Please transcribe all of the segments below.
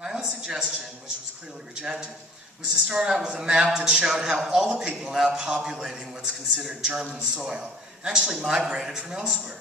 My own suggestion, which was clearly rejected, was to start out with a map that showed how all the people now populating what's considered German soil actually migrated from elsewhere.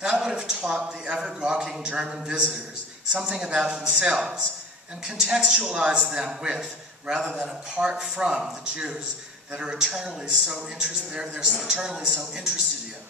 That would have taught the ever-gawking German visitors something about themselves and contextualized them with, rather than apart from, the Jews that are eternally so interested, they're eternally so interested in.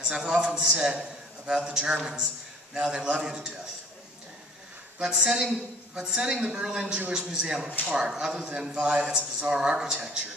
As I've often said about the Germans, now they love you to death. But setting the Berlin Jewish Museum apart, other than via its bizarre architecture,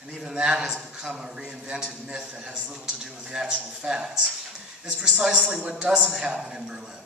and even that has become a reinvented myth that has little to do with the actual facts, is precisely what doesn't happen in Berlin,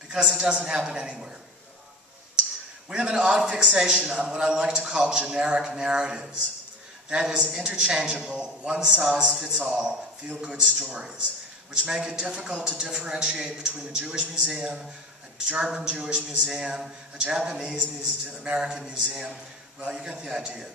because it doesn't happen anywhere. We have an odd fixation on what I like to call generic narratives, that is, interchangeable, one-size-fits-all, feel-good stories, which make it difficult to differentiate between a Jewish museum, a German Jewish museum, a Japanese American museum. Well, you get the idea.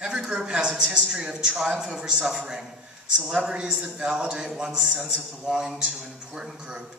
Every group has its history of triumph over suffering, celebrities that validate one's sense of belonging to an important group,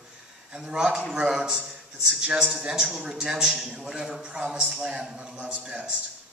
and the rocky roads that suggest eventual redemption in whatever promised land one loves best.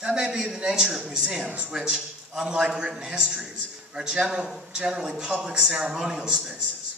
That may be the nature of museums, which, unlike written histories, are generally public ceremonial spaces.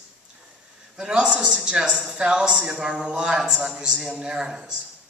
But it also suggests the fallacy of our reliance on museum narratives.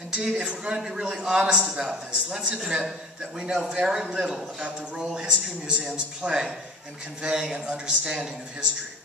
Indeed, if we're going to be really honest about this, let's admit that we know very little about the role history museums play in conveying an understanding of history.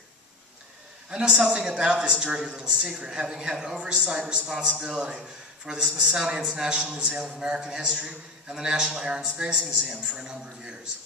I know something about this dirty little secret, having had oversight responsibility for the Smithsonian's National Museum of American History and the National Air and Space Museum for a number of years.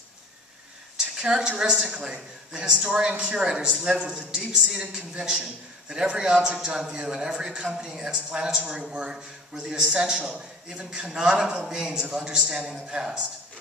Characteristically, the historian-curators live with the deep-seated conviction that every object on view and every accompanying explanatory word were the essential, even canonical means of understanding the past.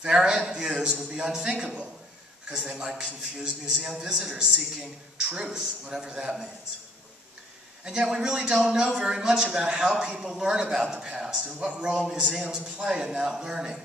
Variant views would be unthinkable, because they might confuse museum visitors seeking truth, whatever that means. And yet we really don't know very much about how people learn about the past and what role museums play in that learning.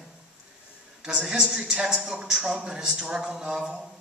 Does a history textbook trump an historical novel?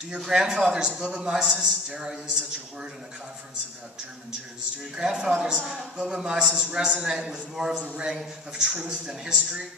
Do your grandfather's Bubameises, dare I use such a word in a conference about German Jews, do your grandfather's Bubameises resonate with more of the ring of truth than history,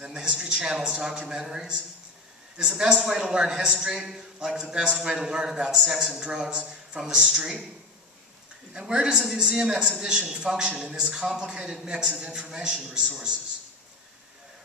than the History Channel's documentaries? Is the best way to learn history like the best way to learn about sex and drugs from the street? And where does a museum exhibition function in this complicated mix of information resources?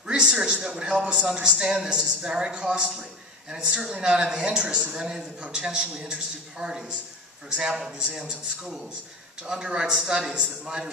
Research that would help us understand this is very costly, and it's certainly not in the interest of any of the potentially interested parties, for example, museums and schools, to underwrite studies that might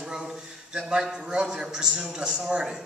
erode their presumed authority.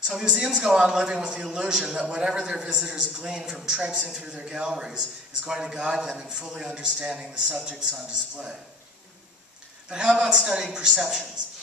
So museums go on living with the illusion that whatever their visitors glean from traipsing through their galleries is going to guide them in fully understanding the subjects on display. But how about studying perceptions?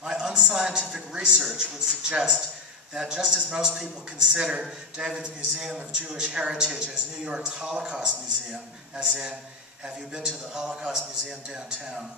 My unscientific research would suggest that just as most people consider David's Museum of Jewish Heritage as New York's Holocaust Museum, as in, have you been to the Holocaust Museum downtown?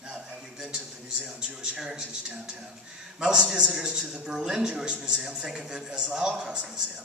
Not, have you been to the Museum of Jewish Heritage downtown? Most visitors to the Berlin Jewish Museum think of it as the Holocaust Museum.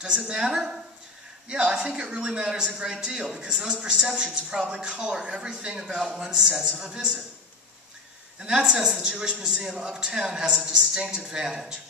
Does it matter? Yeah, I think it really matters a great deal, because those perceptions probably color everything about one's sense of a visit. In that sense, the Jewish Museum uptown has a distinct advantage.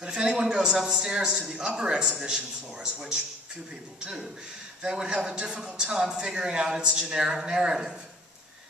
But if anyone goes upstairs to the upper exhibition floors, which few people do, they would have a difficult time figuring out its generic narrative,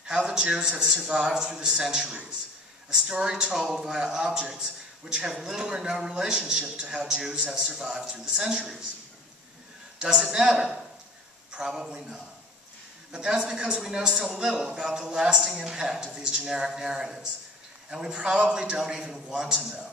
how the Jews have survived through the centuries, a story told via objects which have little or no relationship to how Jews have survived through the centuries. Does it matter? Probably not. But that's because we know so little about the lasting impact of these generic narratives, and we probably don't even want to know.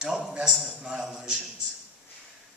Don't mess with my illusions.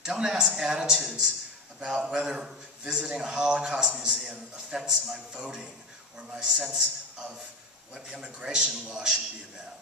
Don't ask attitudes about whether visiting a Holocaust museum affects my voting or my sense of what immigration law should be about.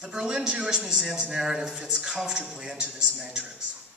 The Berlin Jewish Museum's narrative fits comfortably into this matrix.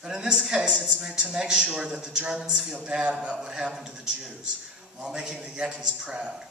But in this case, it's made to make sure that the Germans feel bad about what happened to the Jews, while making the Yekis proud.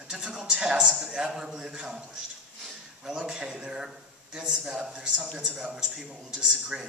A difficult task, but admirably accomplished. Well, okay, there's some bits about which people will disagree.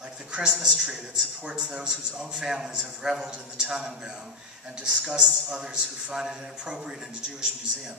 like the Christmas tree that supports those whose own families have reveled in the Tannenbaum and disgusts others who find it inappropriate in a Jewish museum.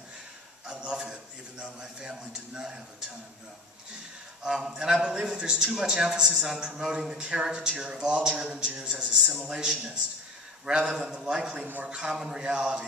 I love it, even though my family did not have a Tannenbaum. And I believe that there's too much emphasis on promoting the caricature of all German Jews as assimilationist, rather than the likely more common reality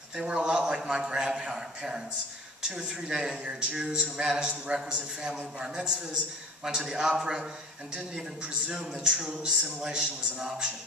that they were a lot like my grandparents, 2 or 3 day a year Jews who managed the requisite family bar mitzvahs, went to the opera, and didn't even presume that true assimilation was an option.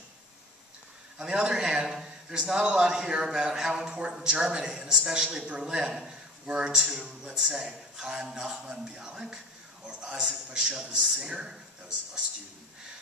On the other hand, there's not a lot here about how important Germany, and especially Berlin, were to, let's say, Chaim Nachman Bialik, or Isaac Bashevis Singer, that was Ostjuden,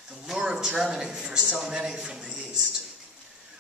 the lure of Germany for so many from the East.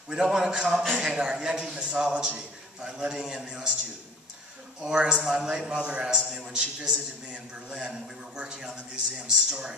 We don't want to complicate our Yankee mythology by letting in the Ostjuden. Or, as my late mother asked me when she visited me in Berlin and we were working on the museum's story,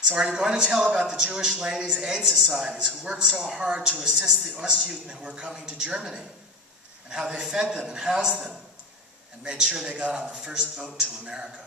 so are you going to tell about the Jewish ladies' aid societies who worked so hard to assist the Ostjuden who were coming to Germany, and how they fed them and housed them, and made sure they got on the first boat to America?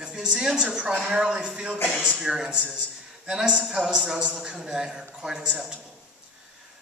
If museums are primarily feel-good experiences, then I suppose those lacunae are quite acceptable.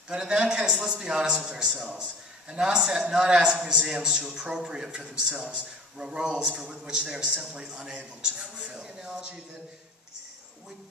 But in that case, let's be honest with ourselves, and not ask museums to appropriate for themselves roles for which they are simply unable to fulfill. The analogy that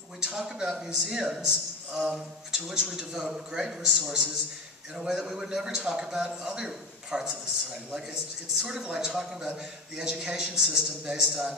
we talk about museums to which we devote great resources in a way that we would never talk about other parts of the society. Like it's sort of like talking about the education system based on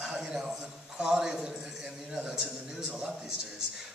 how, the quality of it, and that's in the news a lot these days,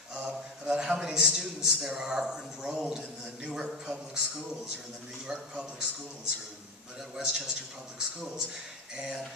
about how many students there are enrolled in the Newark Public Schools, or in the New York Public Schools, or in Westchester Public Schools. And,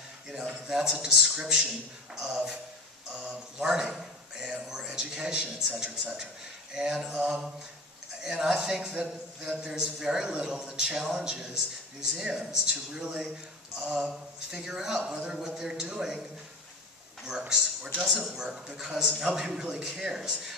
that's a description of learning or education, etc., etc. And I think that there's very little that challenges museums to really figure out whether what they're doing works or doesn't work, because nobody really cares.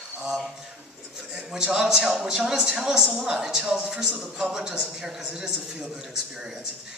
Which ought to tell us a lot. It tells, first of all, the public doesn't care because it is a feel-good experience.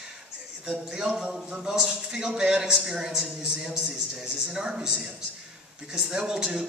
The most feel-bad experience in museums these days is in art museums, because they will do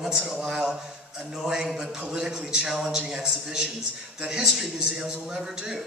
once in a while annoying but politically challenging exhibitions that history museums will never do.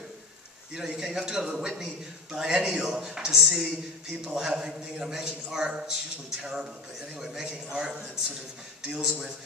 You have to go to the Whitney Biennial to see people making art. It's usually terrible, but anyway, making art that sort of deals with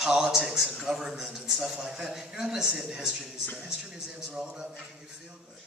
politics and government and stuff like that. You're not going to see it in history museums. History museums are all about making you feel good.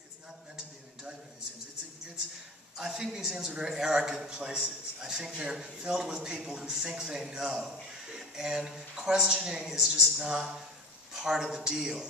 It's not meant to be an indictment of museums. I think museums are very arrogant places. I think they're filled with people who think they know. And questioning is just not part of the deal.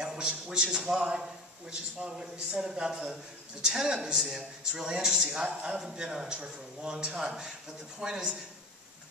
And which is why what you said about the Tenet Museum is really interesting. I haven't been on a tour for a long time, but the point is,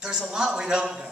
there's a lot we don't know.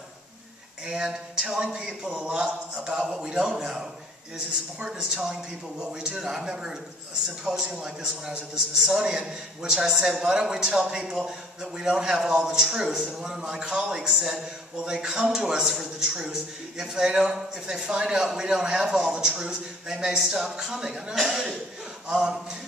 And telling people a lot about what we don't know is as important as telling people what we do know. I remember a symposium like this when I was at the Smithsonian, in which I said, why don't we tell people that we don't have all the truth? And one of my colleagues said, well, they come to us for the truth. If they find out we don't have all the truth, they may stop coming. I'm not kidding.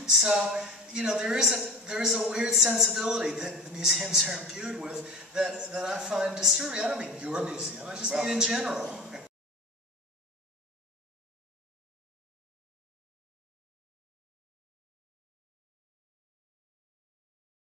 So, there is a weird sensibility that the museums are imbued with that I find disturbing. I don't mean your museum, I just mean in general.